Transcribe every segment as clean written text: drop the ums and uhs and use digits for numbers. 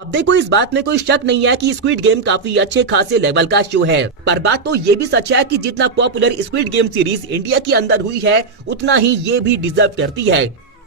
अब देखो, इस बात में कोई शक नहीं है कि स्क्विड गेम काफी अच्छे खासे लेवल का शो है, पर बात तो ये भी सच है कि जितना popular squid game series India के अंदर हुई है, उतना ही ये भी डिजर्व करती है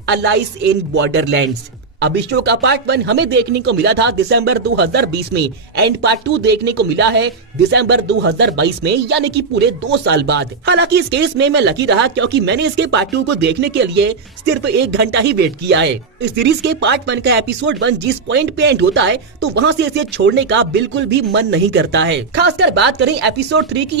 अलाइस इन बॉर्डरलैंड्स। अब इस शो का पार्ट 1 हमें देखने को मिला था दिसंबर 2020 में एंड पार्ट 2 देखने को मिला है दिसंबर 2022 में, यानी कि पूरे 2 साल बाद। हालांकि इस केस में मैं लकी रहा क्योंकि मैंने इसके पार्ट 2 को देखने के लिए सिर्फ 1 घंटा ही वेट किया है। इस सीरीज के पार्ट 1 का एपिसोड 1 जिस पॉइंट पे एंड होता है तो वहाँ से इसे छोड़ने का बिल्कुल भी मन नहीं करता है। खासकर बात करें एपिसोड 3 की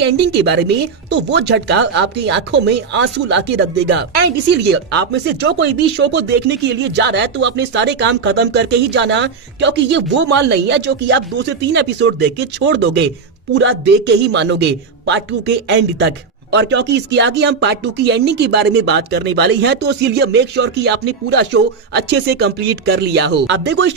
एंडिंग के बारे में तो वो झटका आपकी आंखों में आंसू लाके रख देगा। एंड इसीलिए आप में से जो कोई भी शो को देखने के लिए जा रहा है तो अपने सारे काम खत्म करके ही जाना, क्योंकि ये वो माल नहीं है जो कि आप 2 से 3 एपिसोड देख के छोड़ दोगे, पूरा देख के ही मानोगे पार्ट 2 के एंड तक। और क्योंकि इसके आगे हम पार्ट 2 की एंडिंग के बारे में बात करने वाले हैं तो इसीलिए मेक श्योर कि आपने पूरा शो अच्छे से कंप्लीट कर लिया हो। अब देखो, इस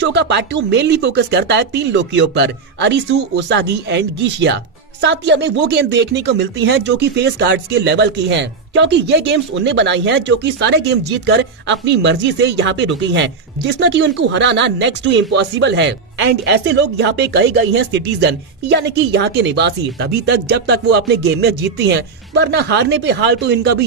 शो का पार्ट 2 मेनली फोकस करता है 3 लोग के ऊपर, अरिसु, ओसागी एंड गिशिया। साथ ही हमें वो गेम देखने को मिलती हैं जो कि फेस कार्ड्स के लेवल की हैं, क्योंकि ये गेम्स उनने बनाई हैं जो कि सारे गेम जीतकर अपनी मर्जी से यहाँ पे रुकी हैं, जिसमें कि उनको हराना नेक्स्ट टू इम्पॉसिबल है। एंड ऐसे लोग यहाँ पे कहे गए हैं सिटीजन, यानी कि यहाँ के निवासी, तभी तक जब तक वो अपने गेम में जीतती हैं, वरना हारने पे हाल तो इनका भी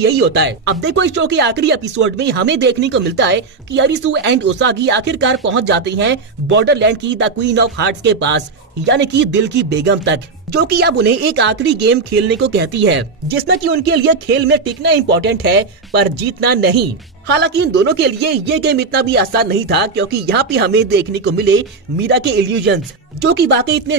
यही होता है। अब देखो, इस शो के आखिरी एपिसोड में हमें देखने को मिलता है कि अरिसु एंड ओसागी आखिरकार पहुँच जाती हैं बॉर्डरलैंड की द क्वीन ऑफ हार्ट्स के पास, यानी कि दिल की बेगम तक, जो कि अब उन्हें एक आखिरी गेम खेलने को कहती है, जिसमें कि उनके लिए खेल में टिकना इम्पोर्टेंट है पर जीतना नहीं। हालांकि इन दोनों के लिए ये गेम इतना भी आसान नहीं था, क्योंकि यहाँ पे हमें देखने को मिले मीरा के इल्यूजन्स, जो कि वाकई इतने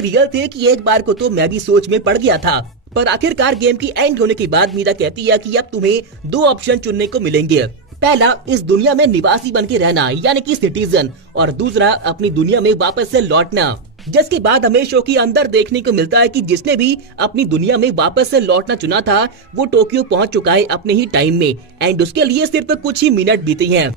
रियल थे कि एक बार को तो मैं भी सोच में पड़ गया था। पर आखिरकार गेम की एंड होने के बाद मीरा कहती है कि अब तुम्हें 2 ऑप्शन चुनने को मिलेंगे, पहला इस दुनिया में निवासी बन के रहना यानी कि सिटीजन, और दूसरा अपनी दुनिया में वापस से लौटना। जिसके बाद हमें शो के अंदर देखने को मिलता है कि जिसने भी अपनी दुनिया में वापस से लौटना चुना था वो टोक्यो पहुंच चुका है अपने ही टाइम में, एंड उसके लिए सिर्फ कुछ ही मिनट बीते हैं।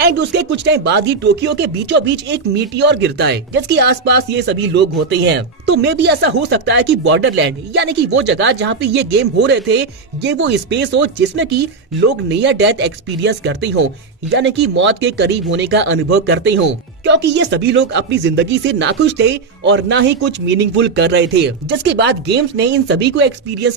एंड उसके कुछ टाइम बाद ही टोक्यो के बीचों बीच एक मीटियोर गिरता है, जिसके आसपास ये सभी लोग होते हैं। तो मे भी ऐसा हो सकता है कि बॉर्डरलैंड यानी कि वो जगह जहाँ पे ये गेम हो रहे थे, ये वो स्पेस हो जिसमें कि लोग नियर डेथ एक्सपीरियंस करते हो, यानी कि मौत के करीब होने का अनुभव करते हो, क्योंकि ये सभी लोग अपनी जिंदगी से नाखुश थे और ना ही कुछ मीनिंगफुल कर रहे थे। जिसके बाद गेम्स ने इन सभी को एक्सपीरियंस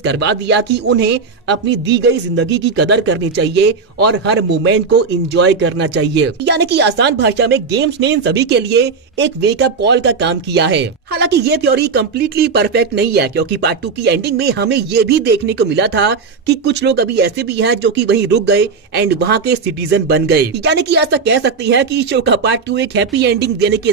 करवा दिया कि उन्हें अपनी दी गई जिंदगी की कदर करनी चाहिए और हर मोमेंट को एंजॉय करना चाहिए। यानी कि आसान भाषा में गेम्स ने इन सभी के लिए एक वेकअप कॉल का काम किया है। हालांकि ये थ्योरी कम्प्लीटली परफेक्ट नहीं है, क्योंकि पार्ट 2 की एंडिंग में हमें ये भी देखने को मिला था कि कुछ लोग अभी ऐसे भी हैं जो कि वहीं रुक गए एंड वहाँ के सिटीजन बन गए। यानी कि ऐसा कह सकते हैं कि शो का पार्ट 2 एक हैप्पी एंडिंग देने के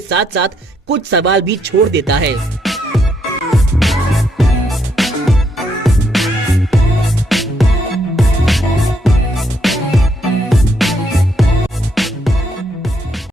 साथ साथ कुछ सवाल भी छोड़ देता है।